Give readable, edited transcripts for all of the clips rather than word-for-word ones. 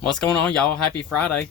What's going on, y'all? Happy Friday.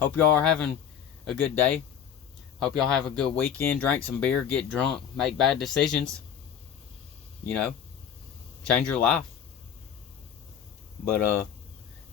Hope y'all are having a good day. Hope y'all have a good weekend. Drink some beer, get drunk, make bad decisions. You know, change your life. But,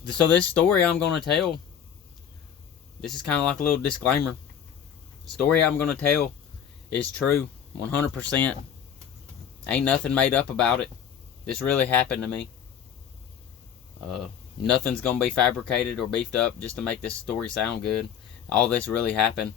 so this story I'm going to tell, this is kind of like a little disclaimer. The story I'm going to tell is true, 100%. Ain't nothing made up about it. This really happened to me. Nothing's gonna be fabricated or beefed up just to make this story sound good. All this really happened.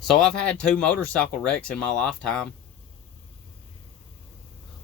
So I've had 2 motorcycle wrecks in my lifetime.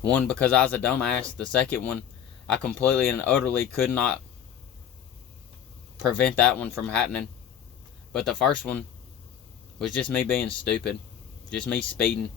One because I was a dumbass. The second one, I completely and utterly could not prevent that one from happening. But the first one was just me being stupid. Just me speeding.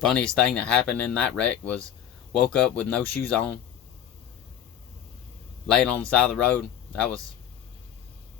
Funniest thing that happened in that wreck was woke up with no shoes on, laying on the side of the road. That was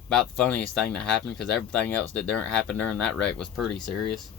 about the funniest thing that happened, because everything else that didn't happen during that wreck was pretty serious.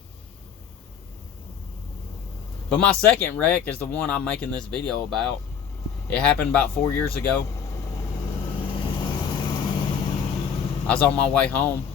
But my second wreck is the one I'm making this video about. It happened about 4 years ago. I was on my way home.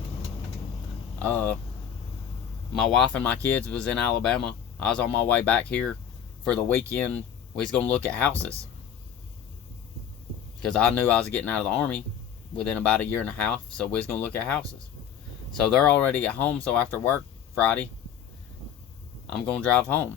My wife and my kids was in Alabama. I was on my way back here for the weekend. We was going to look at houses, because I knew I was getting out of the Army within about a year and a half, so we was going to look at houses. So they're already at home, so after work Friday, I'm going to drive home.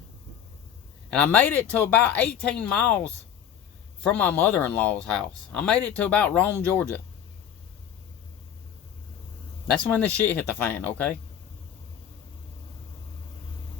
And I made it to about 18 miles from my mother-in-law's house. I made it to about Rome, Georgia. That's when the shit hit the fan, okay?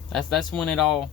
That's when it all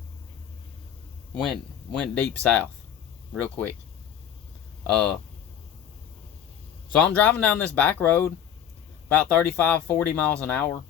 went deep south real quick. So I'm driving down this back road about 35-40 miles an hour.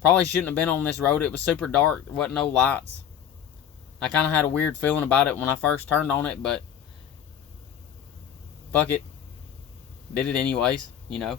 Probably shouldn't have been on this road. It was super dark. There wasn't no lights. I kind of had a weird feeling about it when I first turned on it, but fuck it. Did it anyways, you know.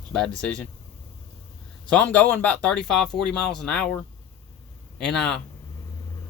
It's a bad decision. So I'm going about 35-40 miles an hour, and I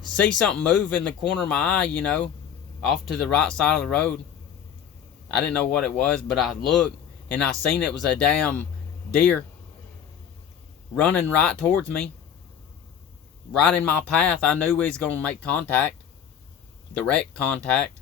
see something move in the corner of my eye, you know, off to the right side of the road. I didn't know what it was, but I looked, and I seen it was a damn deer running right towards me, right in my path. I knew he was going to make contact, direct contact.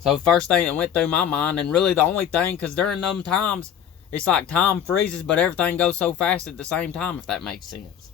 So the first thing that went through my mind, and really the only thing, because during them times, it's like time freezes, but everything goes so fast at the same time, if that makes sense.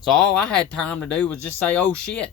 So all I had time to do was just say, oh shit.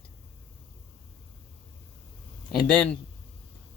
And then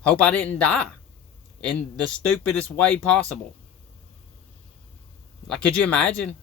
hope I didn't die in the stupidest way possible. Like, could you imagine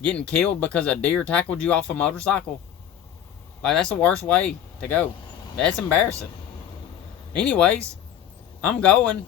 getting killed because a deer tackled you off a motorcycle? Like, that's the worst way to go. That's embarrassing. Anyways, I'm going.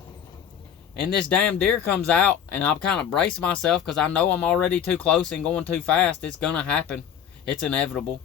And this damn deer comes out, and I'm kind of bracing myself because I know I'm already too close and going too fast. It's going to happen. It's inevitable.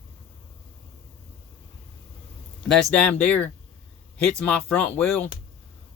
This damn deer hits my front wheel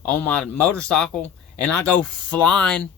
on my motorcycle, and I go flying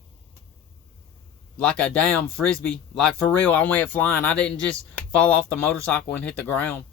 like a damn frisbee. Like, for real, I went flying. I didn't just fall off the motorcycle and hit the ground.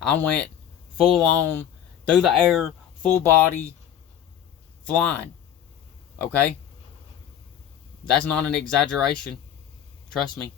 I went full on, through the air, full body, flying. Okay? That's not an exaggeration. Trust me.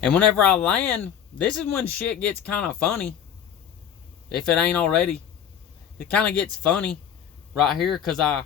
And whenever I land, this is when shit gets kind of funny. If it ain't already. It kind of gets funny right here, because I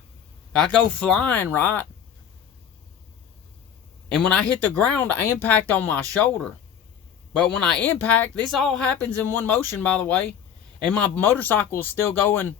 go flying, right? And when I hit the ground, I impact on my shoulder. But when I impact, this all happens in one motion, by the way. And my motorcycle's still going,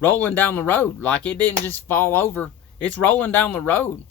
rolling down the road. Like, it didn't just fall over. It's rolling down the road.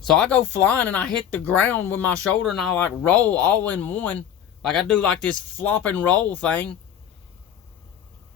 So I go flying, and I hit the ground with my shoulder, and I like roll all in one. Like, I do like this flop and roll thing,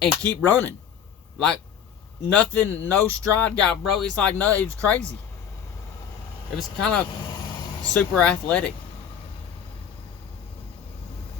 and keep running. Like, nothing, no stride got broke. It's like, no, it was crazy. It was kind of super athletic.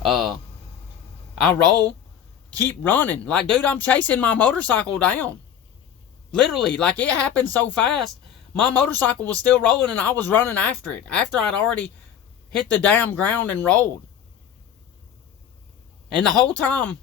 I roll, keep running. Like, dude, I'm chasing my motorcycle down. Literally, like, it happened so fast. My motorcycle was still rolling and I was running after it. After I'd already hit the damn ground and rolled. And the whole time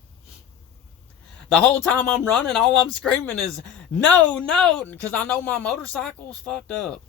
I'm running, all I'm screaming is, no, no, because I know my motorcycle's fucked up.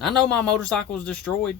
I know my motorcycle's destroyed.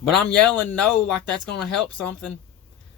But I'm yelling no like that's going to help something.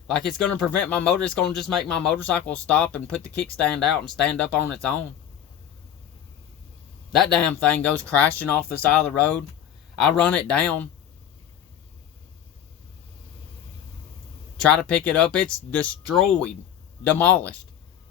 Like it's going to prevent my motor. It's going to just make my motorcycle stop and put the kickstand out and stand up on its own. That damn thing goes crashing off the side of the road. I run it down. Try to pick it up. It's destroyed. Demolished.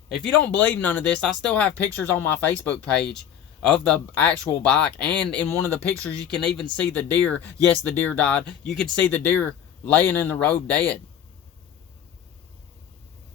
If you don't believe none of this, I still have pictures on my Facebook page of the actual bike. And in one of the pictures, you can even see the deer. Yes, the deer died. You can see the deer laying in the road dead.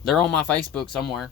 They're on my Facebook somewhere.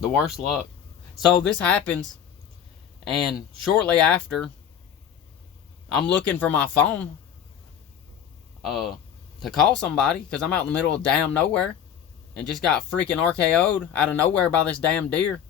The worst luck. So this happens, and shortly after, I'm looking for my phone to call somebody because I'm out in the middle of damn nowhere and just got freaking RKO'd out of nowhere by this damn deer.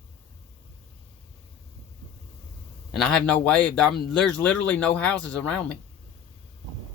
And I have no way. There's literally no houses around me.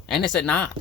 And it's at night.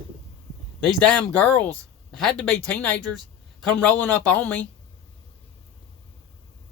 These damn girls, had to be teenagers, come rolling up on me.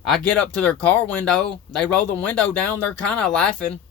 I get up to their car window. They roll the window down. They're kind of laughing.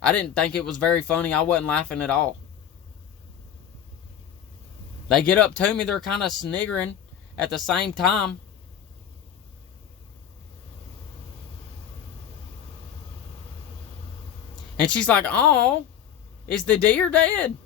I didn't think it was very funny. I wasn't laughing at all. They get up to me. They're kind of sniggering at the same time. And she's like, oh, is the deer dead?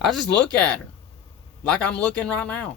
I just look at her like I'm looking right now.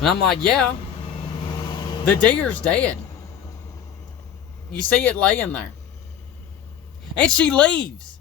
And I'm like, yeah, the deer's dead. You see it laying there. And she leaves.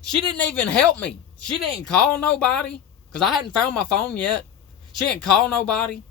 She didn't even help me. She didn't call nobody because I hadn't found my phone yet. She didn't call nobody.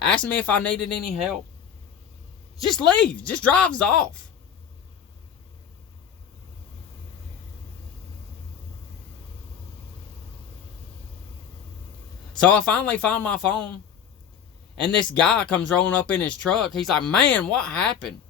Asked me if I needed any help. Just leaves. Just drives off. So I finally found my phone. And this guy comes rolling up in his truck. He's like, man, what happened?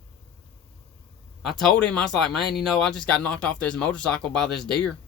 I told him, I was like, man, I just got knocked off this motorcycle by this deer.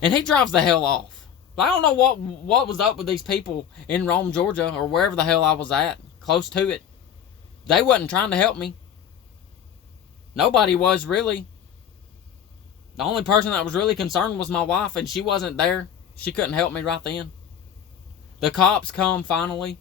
And he drives the hell off. I don't know what was up with these people in Rome, Georgia, or wherever the hell I was at, close to it. They wasn't trying to help me. Nobody was really. The only person that was really concerned was my wife, and she wasn't there. She couldn't help me right then. The cops come finally.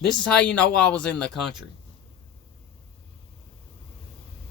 This is how you know I was in the country.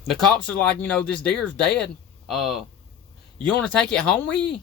The cops are like, this deer's dead. You want to take it home with you?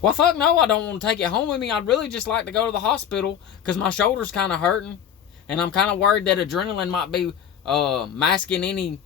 Well, fuck no, I don't want to take it home with me. I'd really just like to go to the hospital because my shoulder's kind of hurting. And I'm kind of worried that adrenaline might be masking any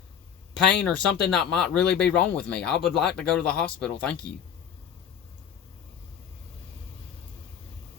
pain or something that might really be wrong with me. I would like to go to the hospital, thank you.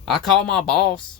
I call my boss.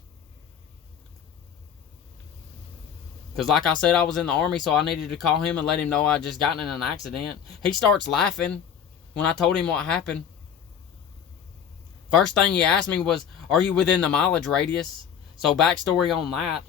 Because like I said, I was in the Army, so I needed to call him and let him know I just gotten in an accident. He starts laughing when I told him what happened. First thing he asked me was, are you within the mileage radius? So backstory on that.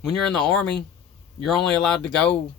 When you're in the Army, you're only allowed to go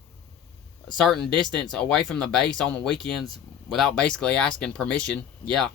a certain distance away from the base on the weekends without basically asking permission. Yeah.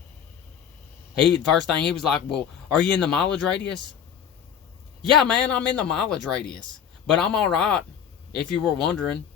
First thing he was like, well, are you in the mileage radius? Yeah, man, I'm in the mileage radius. But I'm alright, if you were wondering.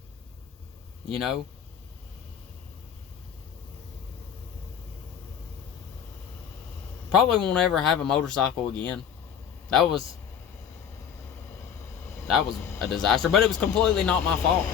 Probably won't ever have a motorcycle again. That was a disaster, but it was completely not my fault.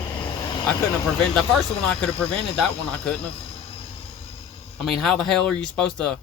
I couldn't have prevented. The first one I could have prevented, that one I couldn't have. I mean, how the hell are you supposed to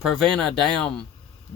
prevent a damn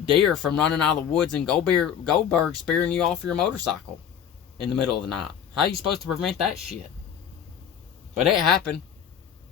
deer from running out of the woods and Goldberg spearing you off your motorcycle in the middle of the night? How are you supposed to prevent that shit? But it happened.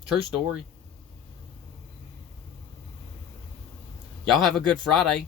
True story. Y'all have a good Friday.